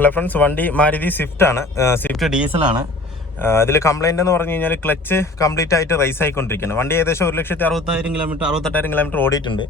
Hello friends, വണ്ടി Maruti Swift ആണ്. Swift ഡീസലാണ്. ഇതിൽ കംപ്ലൈൻറ്റ് എന്ന് പറഞ്ഞു കഴിഞ്ഞാൽ ക്ലച്ച് കംപ്ലീറ്റ് ആയിട്ട് റൈസ് ആയിക്കൊണ്ടിരിക്കുകയാണ്. വണ്ടി ഏകദേശം 1,60,000 കിലോമീറ്റർ 68,000 കിലോമീറ്റർ ഓടിയിട്ടുണ്ട്.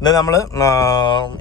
ഇത് നമ്മൾ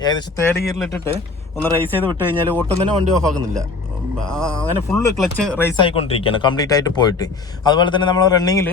ഏകദേശം തേർഡ് ഗിയറിലിട്ടിട്ട് ഒന്ന് റൈസ് ചെയ്ത് വിട്ട് കഴിഞ്ഞാൽ ഒട്ടും തന്നെ വണ്ടി ഓഫ് ആക്കുന്നില്ല. അങ്ങനെ ഫുള്ള് ക്ലച്ച് റൈസ് ആയിക്കൊണ്ടിരിക്കുകയാണ് കംപ്ലീറ്റ് ആയിട്ട് പോയിട്ട്. അതുപോലെ തന്നെ നമ്മൾ റണ്ണിങ്ങിൽ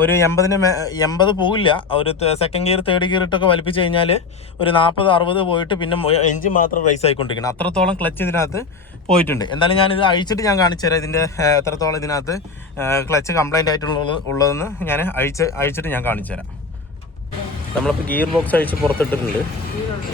ഒരു 80 പോകില്ല. ഒരു സെക്കൻഡ് ഗിയർ തേർഡ് ഗിയർ ഇട്ടൊക്കെ വലിപ്പിച്ച് കഴിഞ്ഞാൽ ഒരു 40-60 പോയിട്ട് പിന്നെ എഞ്ചിൻ മാത്രം റൈസ് ആയിക്കൊണ്ടിരിക്കണം. അത്രത്തോളം ക്ലച്ച് ഇതിനകത്ത് പോയിട്ടുണ്ട്. എന്തായാലും ഞാനിത് അഴിച്ചിട്ട് ഞാൻ കാണിച്ചു തരാം ഇതിൻ്റെ എത്രത്തോളം ഇതിനകത്ത് ക്ലച്ച് കംപ്ലൈൻ്റ് ഉള്ളതെന്ന് ഞാൻ അഴിച്ചിട്ട് ഞാൻ കാണിച്ചു തരാം. നമ്മളിപ്പോൾ ഗിയർ ബോക്സ് അഴിച്ച് പുറത്തിട്ടിട്ടുണ്ട്.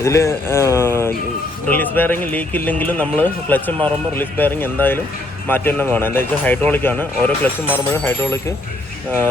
ഇതിൽ റിലീസ് ബെയറിംഗ് ലീക്ക് ഇല്ലെങ്കിലും നമ്മൾ ക്ലച്ച് മാറുമ്പോൾ റിലീസ് ബെയറിംഗ് എന്തായാലും മാറ്റി തന്നെ വേണം. എന്താ വെച്ചാൽ ഹൈഡ്രോളിക്കാണ്. ഓരോ ക്ലച്ച് മാറുമ്പോഴും ഹൈഡ്രോളിക്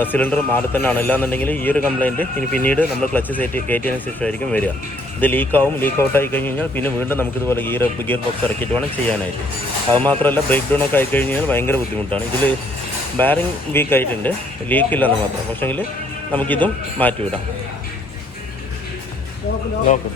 സിലിണ്ടർ മാറി തന്നെയാണ്. ഇല്ലാന്നുണ്ടെങ്കിൽ ഈ ഒരു കംപ്ലയിൻറ്റ് ഇനി പിന്നീട് നമ്മൾ ക്ലച്ച് കയറ്റിയതിന് ശേഷമായിരിക്കും വരിക. ഇത് ലീക്ക് ഔട്ട് ആയി കഴിഞ്ഞ് കഴിഞ്ഞാൽ പിന്നെ വീണ്ടും നമുക്കിതുപോലെ ഗിയർ ബോക്സ് ഇറക്കിയിട്ട് വേണം ചെയ്യാനായിട്ട്. അതുമാത്രമല്ല ബ്രേക്ക് ഡൗൺ ഒക്കെ ആയി കഴിഞ്ഞ് കഴിഞ്ഞാൽ ഭയങ്കര ബുദ്ധിമുട്ടാണ്. ഇതിൽ ബെയറിംഗ് വീക്ക് ആയിട്ടുണ്ട്, ലീക്കില്ലെന്ന് മാത്രം. പക്ഷേങ്കിൽ നമുക്കിതും മാറ്റിവിടാം. നോക്കും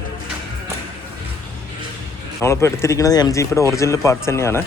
നമ്മളിപ്പോൾ എടുത്തിരിക്കുന്നത് MGPയുടെ ഒറിജിനൽ പാർട്സ് തന്നെയാണ്.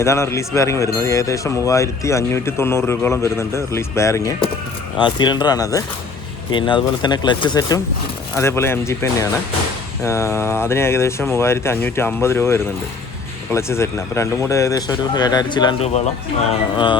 ഇതാണ് റിലീസ് ബെയറിംഗ് വരുന്നത്. ഏകദേശം 3,590 രൂപയോളം വരുന്നുണ്ട് റിലീസ് ബെയറിങ്. സിലിണ്ടറാണത്. പിന്നെ അതുപോലെ തന്നെ ക്ലച്ച് സെറ്റും അതേപോലെ MGP തന്നെയാണ്. അതിന് ഏകദേശം 3,550 രൂപ വരുന്നുണ്ട് ക്ലച്ച് സെറ്റിന്. അപ്പോൾ രണ്ടും കൂടെ ഏകദേശം ഒരു 7,000 ചില്ലാൻ രൂപയോളം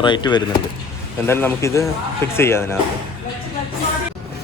റേറ്റ് വരുന്നുണ്ട്. എന്തായാലും നമുക്കിത് ഫിക്സ് ചെയ്യാം. അതിനകത്ത്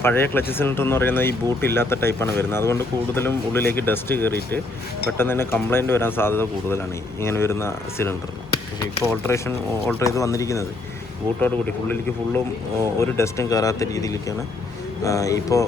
പഴയ ക്ലച്ച് സിലിണ്ടർ എന്ന് പറയുന്നത് ഈ ബൂട്ട് ഇല്ലാത്ത ടൈപ്പാണ് വരുന്നത്. അതുകൊണ്ട് കൂടുതലും ഉള്ളിലേക്ക് ഡസ്റ്റ് കയറിയിട്ട് പെട്ടെന്ന് തന്നെ കംപ്ലൈൻറ്റ് വരാൻ സാധ്യത കൂടുതലാണ് ഇങ്ങനെ വരുന്ന സിലിണ്ടറിന്. പക്ഷേ ഇപ്പോൾ ഓൾട്ടർ ചെയ്ത് വന്നിരിക്കുന്നത് ബൂട്ടോട് കൂടി ഫുള്ളും ഒരു ഡസ്റ്റും കയറാത്ത രീതിയിലേക്കാണ് ഇപ്പോൾ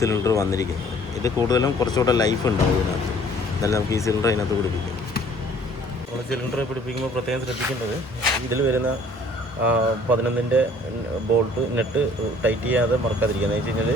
സിലിണ്ടർ വന്നിരിക്കുന്നത്. ഇത് കൂടുതലും കുറച്ചുകൂടെ ലൈഫ് ഉണ്ടാവും ഇതിനകത്ത്. എന്നാലും നമുക്ക് ഈ സിലിണ്ടർ അതിനകത്ത് പിടിപ്പിക്കാം. നമ്മൾ സിലിണ്ടർ പിടിപ്പിക്കുമ്പോൾ പ്രത്യേകം ശ്രദ്ധിക്കേണ്ടത് ഇതിൽ വരുന്ന 11ൻ്റെ ബോൾട്ട് നെറ്റ് ടൈറ്റ് ചെയ്യാതെ മറക്കാതിരിക്കുക. എന്ന് വെച്ച് കഴിഞ്ഞാൽ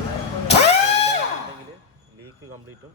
ലീക്ക് കംപ്ലീറ്റും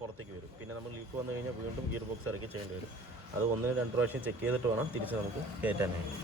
പുറത്തേക്ക് വരും. പിന്നെ നമ്മൾ ലീക്ക് വന്നു കഴിഞ്ഞാൽ വീണ്ടും ഗിയർ ബോക്സ് ഇറക്കി ചെയ്യേണ്ടി വരും. അത് 1-2 പ്രാവശ്യം ചെക്ക് ചെയ്തിട്ട് വേണം തിരിച്ച് നമുക്ക് കയറ്റാനായിട്ട്.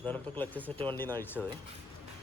ഇതാണ് ഇപ്പോൾ ക്ലച്ച് സെറ്റ് വണ്ടിയിൽ നിന്ന് അഴിച്ചത്.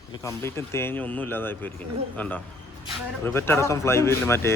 ഇത് കംപ്ലീറ്റും തേഞ്ഞൊന്നും ഇല്ലാതായി പോയിരിക്കുന്നത് കണ്ടോ. റിവറ്റ് അടക്കം ഫ്ലൈ വീലിൽ മറ്റേ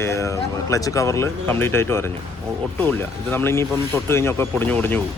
ക്ലച്ച് കവറിൽ കംപ്ലീറ്റ് ആയിട്ട് ഉരഞ്ഞു. ഒട്ടുമില്ല. ഇത് നമ്മളിനിയിപ്പോൾ ഒന്ന് തൊട്ട് കഴിഞ്ഞൊക്കെ പൊടിഞ്ഞു പോകും.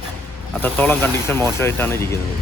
അത്രത്തോളം കണ്ടീഷൻ മോശമായിട്ടാണ് ഇരിക്കുന്നത്.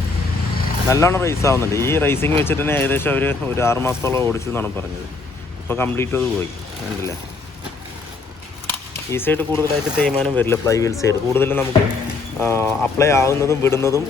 നല്ലോണം റേസ് ആവുന്നുണ്ട്. ഈ റേസിങ് വെച്ചിട്ട് തന്നെ ഏകദേശം അവർ ഒരു 6 മാസത്തോളം ഓടിച്ചു എന്നാണ് പറഞ്ഞത്. ഇപ്പോൾ കംപ്ലീറ്റ് അത് പോയി കണ്ടില്ലേ. ഈ സൈഡ് കൂടുതലായിട്ട് തേയ്മാനം വരില്ല. ഫ്ലൈ വീൽ സൈഡ് കൂടുതലും നമുക്ക് അപ്ലൈ ആവുന്നതും വിടുന്നതും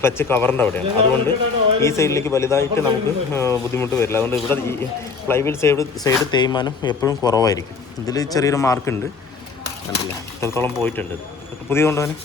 ക്ലച്ച് കവറിൻ്റെ അവിടെയാണ്. അതുകൊണ്ട് ഈ സൈഡിലേക്ക് വലുതായിട്ട് നമുക്ക് ബുദ്ധിമുട്ട് വരില്ല. അതുകൊണ്ട് ഇവിടെ ഈ ഫ്ലൈ വീൽ സൈഡ് തേയ്മാനം എപ്പോഴും കുറവായിരിക്കും. ഇതിൽ ചെറിയൊരു മാർക്കുണ്ട് കണ്ടില്ലേ. ഇത്രത്തോളം പോയിട്ടുണ്ട്. ഇതൊക്കെ പുതിയ കൊണ്ടുപോകാൻ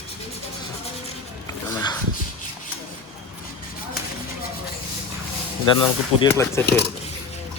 ഇതാണ് നമുക്ക് പുതിയ ക്ലച്ച് സെറ്റ് വരുന്നത്.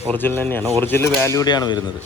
ഒറിജിനൽ തന്നെയാണ്. ഒറിജിനൽ വാല്യൂടെയാണ് വരുന്നത്.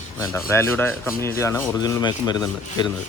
വാല്യൂടെ കമ്പനിയുടെയാണ് ഒറിജിനൽ മേക്കും വരുന്നത്.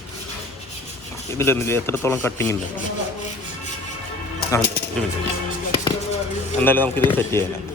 ഇതിലെന്നില്ല എത്രത്തോളം കട്ടിങ് ഉണ്ട്. ഒരു മിനിറ്റ്. എന്തായാലും നമുക്കിത് സെറ്റ് ചെയ്യാനാണ്.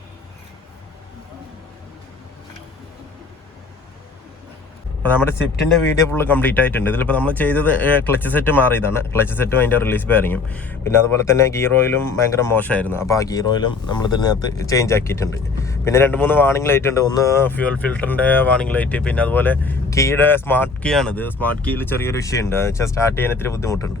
അപ്പോൾ നമ്മുടെ സ്വിഫ്റ്റിൻ്റെ വീഡിയോ ഫുള്ള് കംപ്ലീറ്റ് ആയിട്ടുണ്ട്. ഇതിലിപ്പോൾ നമ്മൾ ചെയ്തത് ക്ലച്ച് സെറ്റ് മാറിയതാണ്. ക്ലച്ച് സെറ്റും അതിൻ്റെ റിലീസ് ബെയറിങ്ങും, പിന്നെ അതുപോലെ തന്നെ ഗിയർ ഓയിലും ഭയങ്കര മോശമായിരുന്നു. അപ്പോൾ ആ ഗിയർ ഓയിലും നമ്മളിതിനകത്ത് ചേഞ്ച് ആക്കിയിട്ടുണ്ട്. പിന്നെ 2-3 വാർണിംഗ് ലൈറ്റ് ഉണ്ട്. ഒന്ന് ഫ്യൂൽ ഫിൽറ്ററിൻ്റെ വാർണിംഗ് ലൈറ്റ്, പിന്നെ അതുപോലെ കീയുടെ സ്മാർട്ട് കീ ആണിത്. സ്മാർട്ട് കീയിൽ ചെറിയൊരു വിഷയമുണ്ട്, അത് വെച്ചാൽ സ്റ്റാർട്ട് ചെയ്യാൻ ഇത്തിരി ബുദ്ധിമുട്ടുണ്ട്.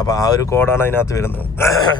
അപ്പോൾ ആ ഒരു കോഡാണ് അതിനകത്ത് വരുന്നത്.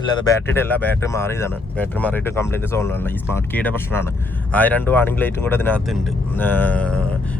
അല്ലാതെ ബാറ്ററിയുടെ അല്ല, ബാറ്ററി മാറിയതാണ്. ബാറ്ററി മാറിയിട്ട് കംപ്ലൈൻറ്റ് സോൾവ് ആണ്. ഈ സ്മാർട്ട് കീയുടെ പ്രശ്നമാണ്. ആ 2 വാർണിംഗ് ലൈറ്റും കൂടെ അതിനകത്ത് ഉണ്ട്.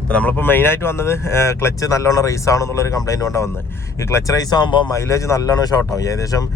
ഇപ്പോൾ നമ്മളിപ്പോൾ മെയിനായിട്ട് വന്നത് ക്ലച്ച് നല്ലോണം റേസ് ആണെന്നുള്ളൊരു കംപ്ലൈൻറ്റ് കൊണ്ടാണ് വന്നത്. ഈ ക്ലച്ച് റേസ് ആകുമ്പോൾ മൈലേജ് നല്ലോണം ഷോർട്ടാവും. ഏകദേശം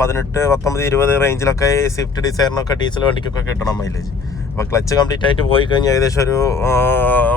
18, 19, 20 റേഞ്ചിലൊക്കെ സ്വിഫ്റ്റ് ഡിസൈറിനൊക്കെ ഡീസൽ വണ്ടിക്കൊക്കെ കിട്ടണം മൈലേജ്. അപ്പോൾ ക്ലച്ച് കംപ്ലീറ്റ് ആയിട്ട് പോയി കഴിഞ്ഞാൽ ഏകദേശം ഒരു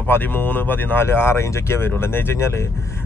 13, 14 ആ റേഞ്ചൊക്കെ വരുള്ളൂ. എന്താ വെച്ച് കഴിഞ്ഞാൽ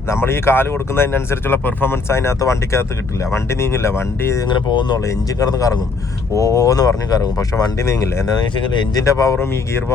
നമ്മൾ ഈ കാല് കൊടുക്കുന്നതിനനുസരിച്ചുള്ള പെർഫോമൻസ് അതിനകത്ത് വണ്ടിക്കകത്ത് കിട്ടില്ല. വണ്ടി നീങ്ങില്ല. വണ്ടി ഇങ്ങനെ പോകുന്നുള്ളൂ. എഞ്ചിൻ കിടന്ന് കറങ്ങും, ഓന്ന് പറഞ്ഞ് കറങ്ങും, പക്ഷെ വണ്ടി നീങ്ങില്ല. എന്താണെന്ന് വെച്ച് കഴിഞ്ഞാൽ എഞ്ചിൻ്റെ പവറും ഈ ഗിയർ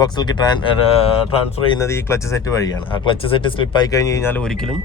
ബോക്സിലേക്ക് ട്രാൻസ്ഫർ ചെയ്യുന്നത് ഈ ക്ലച്ച് സെറ്റ് വഴിയാണ്. ആ ക്ലച്ച് സെറ്റ് സ്ലിപ്പായി കഴിഞ്ഞ് കഴിഞ്ഞാൽ ഒരിക്കലും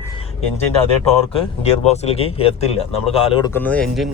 എഞ്ചിൻ്റെ അതേ ടോർക്ക് ഗിയർ ബോക്സിലേക്ക് എത്തില്ല. നമ്മൾ കാല് കൊടുക്കുന്നത് എഞ്ചിൻ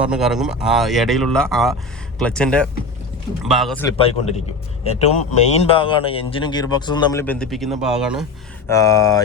പറഞ്ഞ് കറങ്ങും. ആ ഇടയിലുള്ള ആ ക്ലച്ചിൻ്റെ ഭാഗം സ്ലിപ്പായിക്കൊണ്ടിരിക്കും. ഏറ്റവും മെയിൻ ഭാഗമാണ് എഞ്ചിനും ഗിയർ ബോക്സും തമ്മിൽ ബന്ധിപ്പിക്കുന്ന ഭാഗമാണ്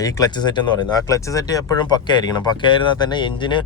ഈ ക്ലച്ച് സെറ്റ് എന്ന് പറയുന്നത്. ആ ക്ലച്ച് സെറ്റ് എപ്പോഴും പക്കയായിരിക്കണം. പക്കയായിരുന്നാൽ തന്നെ എഞ്ചിന്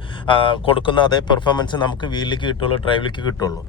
കൊടുക്കുന്ന അതേ പെർഫോമൻസ് നമുക്ക് വീലിലേക്ക് കിട്ടുള്ളൂ, ഡ്രൈവിലേക്ക് കിട്ടുള്ളൂ.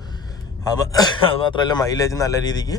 അത് മാത്രമല്ല മൈലേജ് നല്ല രീതിക്ക്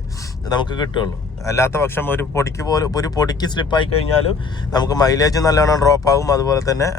നമുക്ക് കിട്ടുള്ളൂ. അല്ലാത്ത പക്ഷം ഒരു പൊടിക്ക് സ്ലിപ്പായി കഴിഞ്ഞാലും നമുക്ക് മൈലേജ് നല്ലോണം ഡ്രോപ്പ് ആകും. അതുപോലെ തന്നെ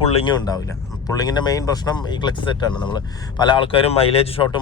പുള്ളിങ്ങും ഉണ്ടാവില്ല. പുള്ളിങ്ങിൻ്റെ മെയിൻ പ്രശ്നം ഈ ക്ലച്ച് സെറ്റാണ്. നമ്മൾ പല ആൾക്കാരും മൈലേജ് ഷോട്ട്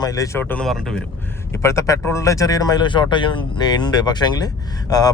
എന്ന് പറഞ്ഞിട്ട് വരും. ഇപ്പോഴത്തെ പെട്രോളിൻ്റെ ചെറിയൊരു മൈലേജ് ഷോർട്ടേജ് ഉണ്ട്. പക്ഷേങ്കിൽ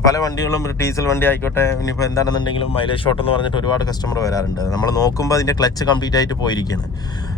പല വണ്ടികളും ഡീസൽ വണ്ടി ആയിക്കോട്ടെ, ഇനിയിപ്പോൾ എന്താണെന്നുണ്ടെങ്കിലും മൈലേജ് ഷോട്ട് എന്ന് പറഞ്ഞിട്ട് ഒരുപാട് കസ്റ്റമർ വരാറുണ്ട്. നമ്മൾ നോക്കുമ്പോൾ അതിൻ്റെ ക്ലച്ച് കംപ്ലീറ്റ് ആയിട്ട് പോയിരിക്കുകയാണ്.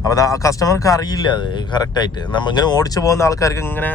അപ്പോൾ ആ കസ്റ്റമർക്ക് അറിയില്ല അത് കറക്റ്റായിട്ട്. നമ്മളിങ്ങനെ ഓടിച്ചു പോകുന്ന ആൾക്കാർക്ക് ഇങ്ങനെ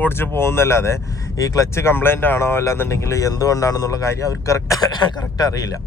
ഓടിച്ച് പോകുന്നല്ലാതെ ഈ ക്ലച്ച് കംപ്ലൈൻ്റ് ആണോ അല്ലാന്നുണ്ടെങ്കിൽ എന്തുകൊണ്ടാണെന്നുള്ള കാര്യം അവർക്ക് കറക്റ്റ് അറിയില്ല.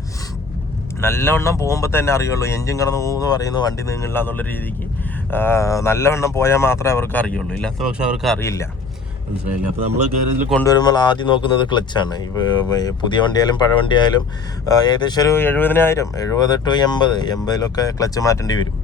നല്ലവണ്ണം പോകുമ്പോൾ തന്നെ അറിയുള്ളൂ. എഞ്ചിൻ കിടന്ന് എന്ന് പറയുന്നത് വണ്ടി നീങ്ങില്ല എന്നുള്ള രീതിക്ക് നല്ലവണ്ണം പോയാൽ മാത്രമേ അവർക്ക് അറിയുള്ളൂ. ഇല്ലാത്ത പക്ഷം അവർക്ക് അറിയില്ല. മനസ്സിലായില്ല? അപ്പോൾ നമ്മൾ ഗാരേജിൽ കൊണ്ടുവരുമ്പോൾ ആദ്യം നോക്കുന്നത് ക്ലച്ചാണ്. പുതിയ വണ്ടിയായാലും പഴയ വണ്ടിയായാലും ഏകദേശം ഒരു 70,000, 70 to 80 ക്ലച്ച് മാറ്റേണ്ടി വരും.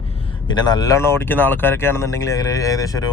പിന്നെ നല്ലോണം ഓടിക്കുന്ന ആൾക്കാരൊക്കെ ആണെന്നുണ്ടെങ്കിൽ ഏകദേശം ഒരു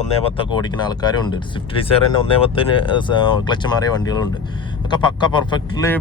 1.10 ഓടിക്കുന്ന ആൾക്കാരും ഉണ്ട്. സ്വിഫ്റ്റ് ഡിസൈറിൻ്റെ 1.10 ക്ലച്ച് മാറിയ വണ്ടികളുണ്ട്. ഒക്കെ പക്ക പെർഫെക്റ്റ്ലി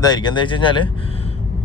ഇതായിരിക്കും. എന്താ വെച്ച് കഴിഞ്ഞാൽ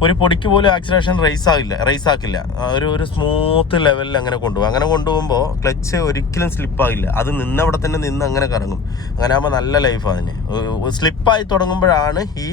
ഒരു പൊടിക്ക് പോലും ആക്സിലറേഷൻ റേസ് ആക്കില്ല. ഒരു സ്മൂത്ത് ലെവലിൽ അങ്ങനെ കൊണ്ടുപോകും. അങ്ങനെ കൊണ്ടുപോകുമ്പോൾ ക്ലച്ച് ഒരിക്കലും സ്ലിപ്പാകില്ല. അത് നിന്നവിടെ തന്നെ നിന്ന് അങ്ങനെ കറങ്ങും. അങ്ങനെ ആകുമ്പോൾ നല്ല ലൈഫാണ് അതിന്. സ്ലിപ്പായി തുടങ്ങുമ്പോഴാണ് ഈ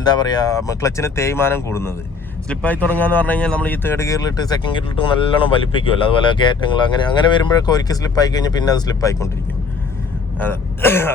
എന്താ പറയുക ക്ലച്ചിന് തേയ്മാനം കൂടുന്നത്. സ്ലിപ്പായി തുടങ്ങുക എന്ന് പറഞ്ഞു കഴിഞ്ഞാൽ നമ്മൾ ഈ 3rd ഗിയറിലിട്ട് 2nd ഗിയറിലിട്ട് നല്ലോണം വലിപ്പിക്കുമല്ലോ. അതുപോലെ കയറ്റങ്ങൾ അങ്ങനെ വരുമ്പോഴൊക്കെ ഒരിക്കൽ സ്ലിപ്പായി കഴിഞ്ഞാൽ പിന്നെ അത് സ്ലിപ്പായിക്കൊണ്ടിരിക്കും.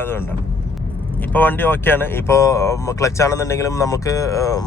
അതുകൊണ്ടാണ്. ഇപ്പോൾ വണ്ടി ഓക്കെയാണ്. ഇപ്പോൾ ക്ലച്ചാണെന്നുണ്ടെങ്കിലും നമുക്ക്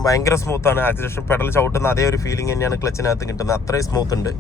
ഭയങ്കര സ്മൂത്താണ്. ആക്സിലേഷൻ പെഡൽ ചവിട്ടുന്ന അതേ ഒരു ഫീലിംഗ് തന്നെയാണ് ക്ലച്ചിനകത്ത് കിട്ടുന്നത്. അത്രയും സ്മൂത്ത് ഉണ്ട്.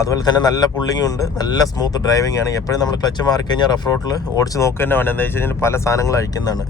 അതുപോലെ തന്നെ നല്ല പുള്ളിങ്ങും ഉണ്ട്. നല്ല സ്മൂത്ത് ഡ്രൈവിംഗ് ആണ്. എപ്പോഴും നമ്മൾ ക്ലച്ച് മാറിക്കഴിഞ്ഞാൽ റഫ് റോട്ടിൽ ഓടിച്ച് നോക്കുക തന്നെ വേണം. എന്താ വെച്ച് കഴിഞ്ഞാൽ പല സാധനങ്ങൾ അഴിക്കുന്നതാണ്.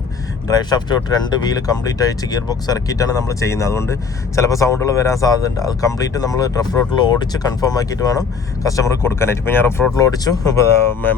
ഡ്രൈവ് ഷാഫ്റ്റ് തൊട്ട് 2 വീല് കംപ്ലീറ്റ് അഴിച്ച് ഗിയർ ബോക്സ് ഇറക്കിയിട്ടാണ് നമ്മൾ ചെയ്യുന്നത്. അതുകൊണ്ട് ചിലപ്പോൾ സൗണ്ടുകൾ വരാൻ സാധ്യതയുണ്ട്. അത് കംപ്ലീറ്റ് നമ്മൾ റഫ് റോട്ടിൽ ഓടിച്ച് കൺഫേം ആക്കിയിട്ട് വേണം കസ്റ്റമർക്ക് കൊടുക്കാനായിട്ട്. ഇപ്പോൾ ഞാൻ റഫ് റോട്ടിൽ ഓടിച്ചു,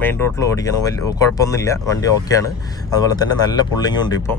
മെയിൻ റോട്ടിൽ ഓടിക്കണം. കുഴപ്പമൊന്നുമില്ല, വണ്ടി ഓക്കെയാണ്. അതുപോലെ തന്നെ നല്ല പുള്ളിങ്ങും ഉണ്ട് ഇപ്പോൾ.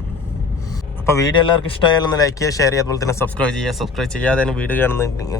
അപ്പോൾ വീഡിയോ എല്ലാവർക്കും ഇഷ്ടമായാലൊന്ന് ലൈക്ക് ചെയ്യുക, ഷെയർ ചെയ്യുക, അതുപോലെ തന്നെ സബ്സ്ക്രൈബ് ചെയ്യാതെ വീഡിയോ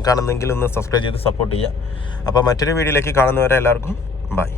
കാണുന്നെങ്കിൽ ഒന്ന് സബ്സ്ക്രൈബ് ചെയ്ത് സപ്പോർട്ട് ചെയ്യുക. അപ്പോൾ മറ്റൊരു വീഡിയോയിലേക്ക് കാണുന്നവരെ എല്ലാവർക്കും ബൈ.